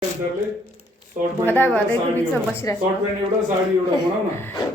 भदा भदै बिचमा बसिरहेको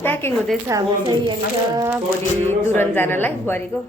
प्याकिङ हुँदैछ अब चाहिँ यहाँनिर भोलि दुरन जानलाई बुहारीको।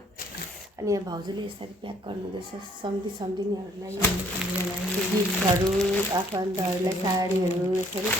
अनि यहाँ भाउजूले यसरी प्याक गर्नुहुँदैछ सम्झिनेहरूलाई गिफ्टहरू आफन्तहरूलाई साडीहरू यसरी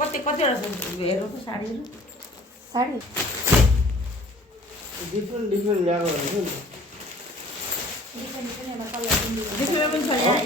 कतिवटा हेरौँ त साडीहरू साडी डिफ्रेन्ट ल्याएको हुन्छ नि डिफ्रेन्ट पनि छ यहाँ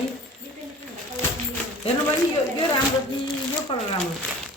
हेर्नु भने यो राम्रो कि यो कलर राम्रो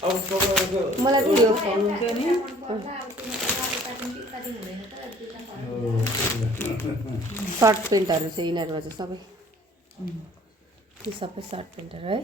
अब तपाईँको मलाई त यो थियो नि सर्ट पेन्टहरू चाहिँ यिनीहरूमा चाहिँ सबै ती सबै सर्ट पेन्टहरू है।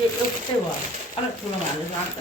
यो एउटै भयो अलिक ठुलो हालेर राख्छ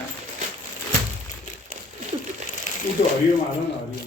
हरियोमा हाल न हरियो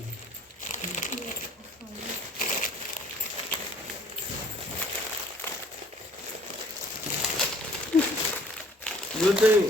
यो चाहिँ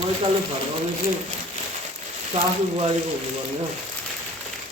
मैकाले फर्काउने चाहिँ सासु बुहारीको हुनुपर्ने हो।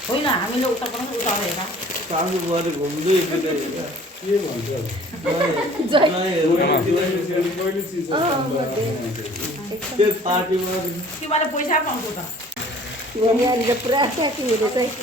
होइन हामीले उता पनि उता हेर्दा सासु बुहारी घुम्दै के भन्छ त्यो पार्टीमा तिमीले पैसा पाउँछ त यहाँनिर पुरा प्याकिङ हुँदैछ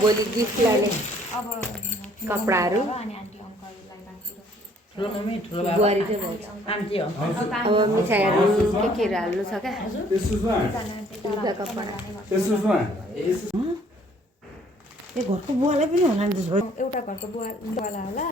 भोलि गिफ्ट लाने कपडाहरू बुहारी चाहिँ भन्छ। आन्टी हो अब मिठाईहरू केहरू हाल्नु छ क्या लुगा कपडा ए घरको बुवालाई पनि होला नि त्यसो एउटा घरको बुवाला होला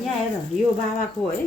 यहाँ हेर यो बाबाको है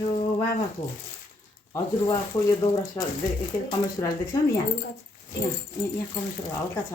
यो बाबाको हजुरबाको यो दौरा सुरुवाल के कमेज सुरुवाल देख्छौ नि यहाँ यहाँ कमेज सुरुवाल हल्का छ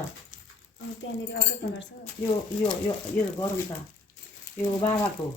यो यो यो यो गरौँ त यो बाबाको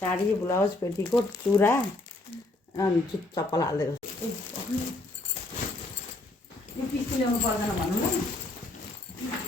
साडी ब्लाउज पेटीकोट चुरा अनि चप्पल हालिदिएको यो पिस ल्याउनु पर्दैन भन्नु ल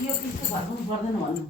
यो पिस त फर्काउनु पर्दैन भन्नु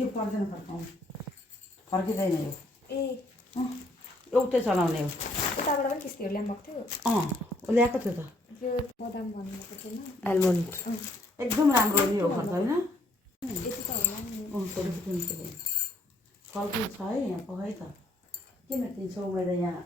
यो पर्दैन फर्काउनु फर्किँदैन यो एउटै चलाउने हो उताबाट पनि किस्तीहरू ल्याएको थियो ल्याएको थियो त त्यो बदाम भन्नुभएको थिएन आलमोन्ड एकदम राम्रो नि हो खर्च होइन यति त होला नि फलफुल छ है यहाँ पकाइ त किन 300 मैले यहाँ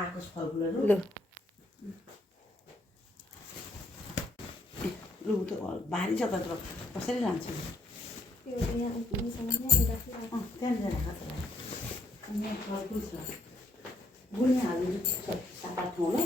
आएको फलफुलहरू लु त्यो भारी छ त कसरी लान्छु त्यहाँनिर राख त यहाँ फलफुल छ गुलिया हालिदिनु 7-8 ठाउँ ल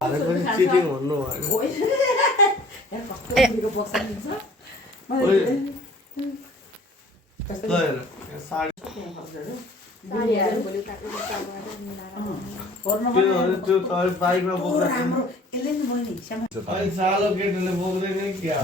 चिटिङ भन्नु त्यो बाइकमा सालो केटीले बोक्दैन क्या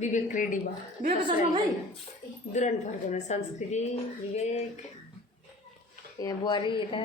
विवेक रेडी भयो दुरन फर्काउने संस्कृति विवेक यहाँ बुहारी यता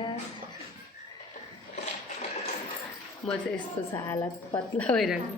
म चाहिँ यस्तो छ हालत पत्ला भइरहेको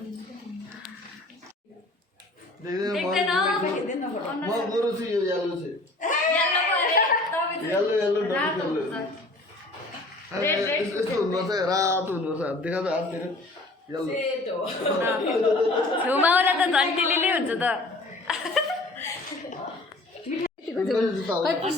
रातो हुनुपर्छ देखा त हाततिर घुमाउँदा त घन्टीले नै हुन्छ त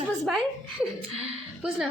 पुस भाइ पुस्न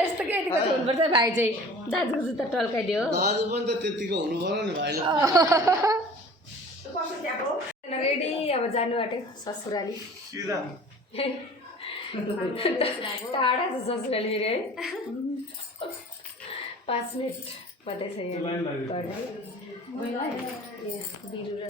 यस्तो केटीको चाहिँ हुनुपर्छ भाइ चाहिँ दाजुको जुत्ता टल्काइदियो दाजु पनि त त्यतिको हुनु पर्यो नि भाइले रेडी अब जानु आँट्यो ससुराली टाढा छ ससुराली फेरि है 5 मिनट मात्रै छ यहाँ बिरु र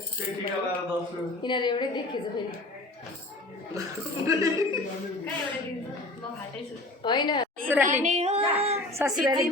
यिनीहरू एउटै देखेछ फेरि होइन ससुराली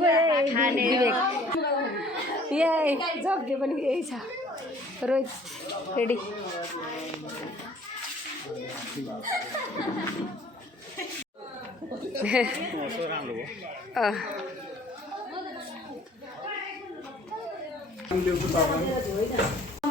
यही जग्गे पनि यही छ रोहित रेडी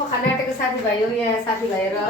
खानाटेको साथीभाइ हो यहाँ साथीभाइहरू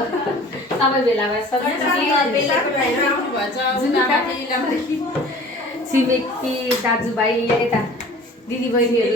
सबै भेला भए छिमेकी दाजुभाइ यहाँ यता दिदी बहिनीहरू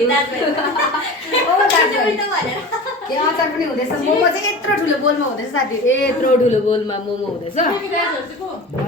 ए अचार पनि हुँदैछ मोमो चाहिँ यत्रो ठुलो बोलमा हुँदैछ साथी यत्रो ठुलो बोलमा मोमो हुँदैछ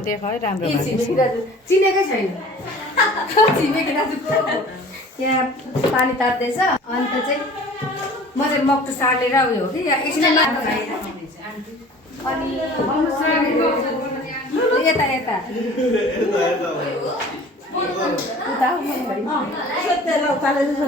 देख है राम्रो ए छिमेकी दाजु चिनेकै छैन छिमेकी दाजुको यहाँ पानी तात्दैछ अन्त चाहिँ म चाहिँ मक्टु सार्नेर उयो हो कि एकछिन अनि यता यता उता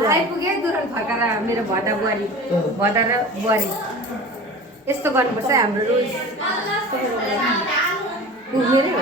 आइपुगेँ दुरन फर्काएर मेरो भदा बुहारी भदा र बुहारी यस्तो गर्नुपर्छ हाम्रो रुल्स मेरै हो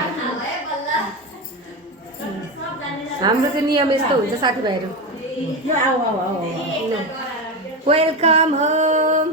हाम्रो चाहिँ नियम यस्तो हुन्छ साथीभाइहरू वेलकम होम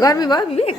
गर्मी भयो विवेक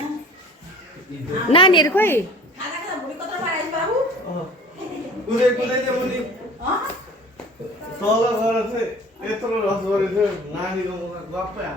नानीहरू खोइ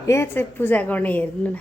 यहाँ चाहिँ पूजा गर्ने हेर्नु न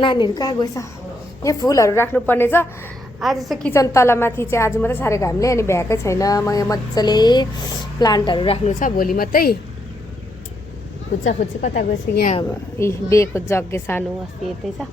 नानीहरू कहाँ गएछ यहाँ फुलहरू राख्नुपर्ने छ आज चाहिँ किचन तलमाथि चाहिँ आज मात्रै सारेको हामीले अनि भ्याएकै छैन म यहाँ मजाले प्लान्टहरू राख्नु छ भोलि मात्रै फुच्चा फुच्ची कता गएछ यहाँ बिहेको जग्गे सानो अस्ति यतै छ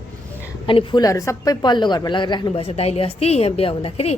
अनि फुलहरू सबै पल्लो घरमा लगेर राख्नुभएछ दाइले अस्ति यहाँ बिहा हुँदाखेरि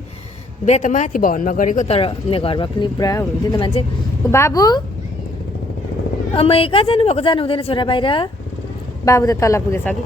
बिहा त माथि भवनमा गरेको तर यहाँ घरमा पनि पुरा हुनुहुन्थ्यो नि त मान्छे बाबु म कहाँ जानुभएको जानु हुँदैन छोरा बाहिर बाबु त तल पुगेछ कि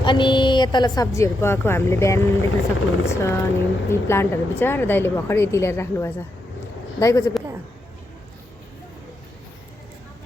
अनि तल सब्जीहरू पकाएको हामीले बिहान देख्न सक्नुहुन्छ अनि यी प्लान्टहरू बिचार दाइले भर्खर यति ल्याएर राख्नुभएछ दाइको चाहिँ पुरा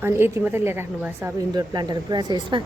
अनि यति मात्रै ल्याएर राख्नुभएछ अब इन्डोर प्लान्टहरू पुरा छ यसमा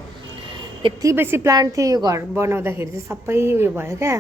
यति बेसी प्लान्ट थियो यो घर बनाउँदाखेरि चाहिँ सबै उयो भयो क्या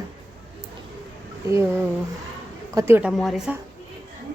यो कतिवटा मरेछ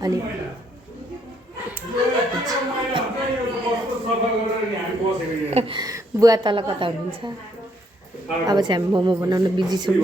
अनि बुवा तल कता हुनुहुन्छ अब चाहिँ हामी मोमो बनाउनु बिजी छौँ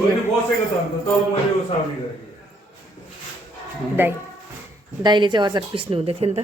दाइले चाहिँ अचार पिस्नु हुँदै थियो नि त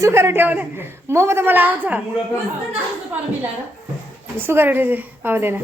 सुक्खा रोटी आउँदैन मोमो त मलाई आउँछ सुक्खा रोटी चाहिँ आउँदैन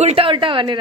उल्टा उल्टा भनेर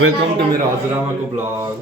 वेलकम टु मेरो हजुरआमाको ब्लग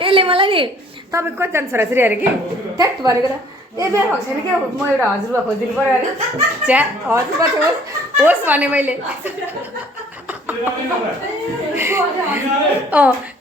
यसले मलाई नि तपाईँ कतिजना छोराछोरी अरे कि ठ्याक्क भनेको त ए बिहा भएको छैन क्या म एउटा हजुरबा खोजिदिनु पऱ्यो अरे च्या हजुरबा चाहिँ होस् भने मैले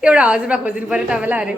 एउटा हजुरबा खोजिदिनु पऱ्यो तपाईँलाई अरे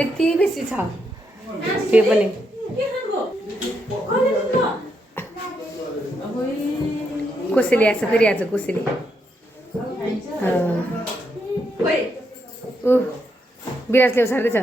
यति बेसी छ त्यो पनि कसैले आएछ फेरि आज कसैले बिराज ल्याउ सार्दैछ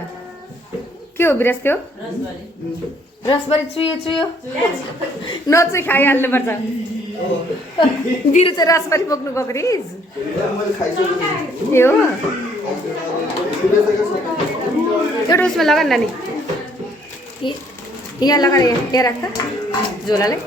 के हो बिराज त्यो रसबारी चुयो नचुई खाइहाल्नुपर्छ बिरु चाहिँ रसबारी बोक्नु गएको रिज ए हो एउटा उसमा लगा नानी यहाँ लगा यहाँ राख्छ झोलालाई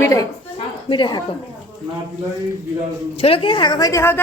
मिठाई मिठाई खाएको छोरो के खाएको खै देखाउ त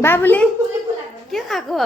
बाबुले के खाएको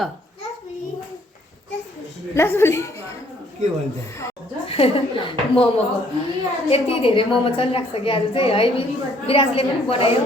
लसबुली मोमोको यति धेरै मोमो चलिरहेको छ कि आज चाहिँ है विराजले पनि बनायो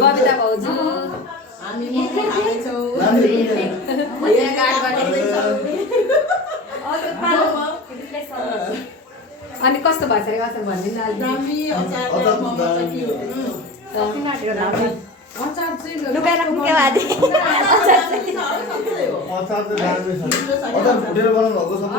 बबिता भाउजू अनि कस्तो भएछ अरे अचार भनिदिनु लुकाएर राखौँ क्या बाजे अचार त दामी छ अचार भुटेर बनाउनु भएको सब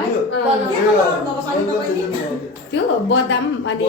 त्यो बदाम अनि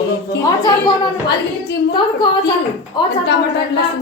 अचार बनाउनु अलिकति टमाटर टमाटर लसुन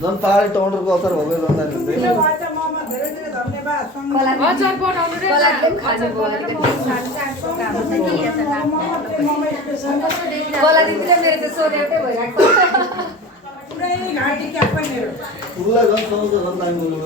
झन् पाहाडी टमाटरको अचार भएको झन् अचार बनाउनु रे कला दिदीले मेरो चाहिँ सोधे एउटै भइरहेको फुललाई झन् समोसा झन् दामी बोल्नु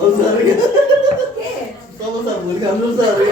समोसा भुल खानु छ अरे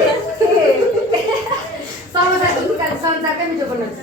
समोसा संसारकै मिठो बनाउँछ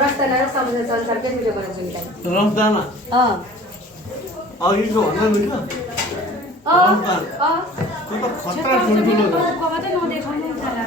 रसदाना र समोसा संसारकै मिठो बनाउँछ रमदाना अघिको भन्दा मिठो त्यो त खतरा ठुल्ठुलो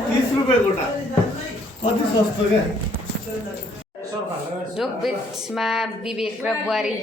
30 रुपियाँ गोटा कति सस्तो क्या जोगबेटमा विवेक र बुहारी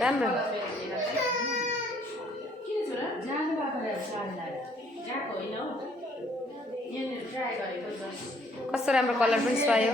राम्रो कस्तो राम्रो कलर पनि पायो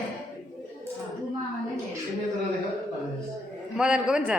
मदनको पनि छ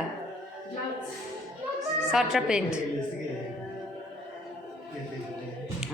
सर्ट र पेन्ट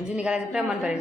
जुनिकालाई चाहिँ पुरा मन पऱ्यो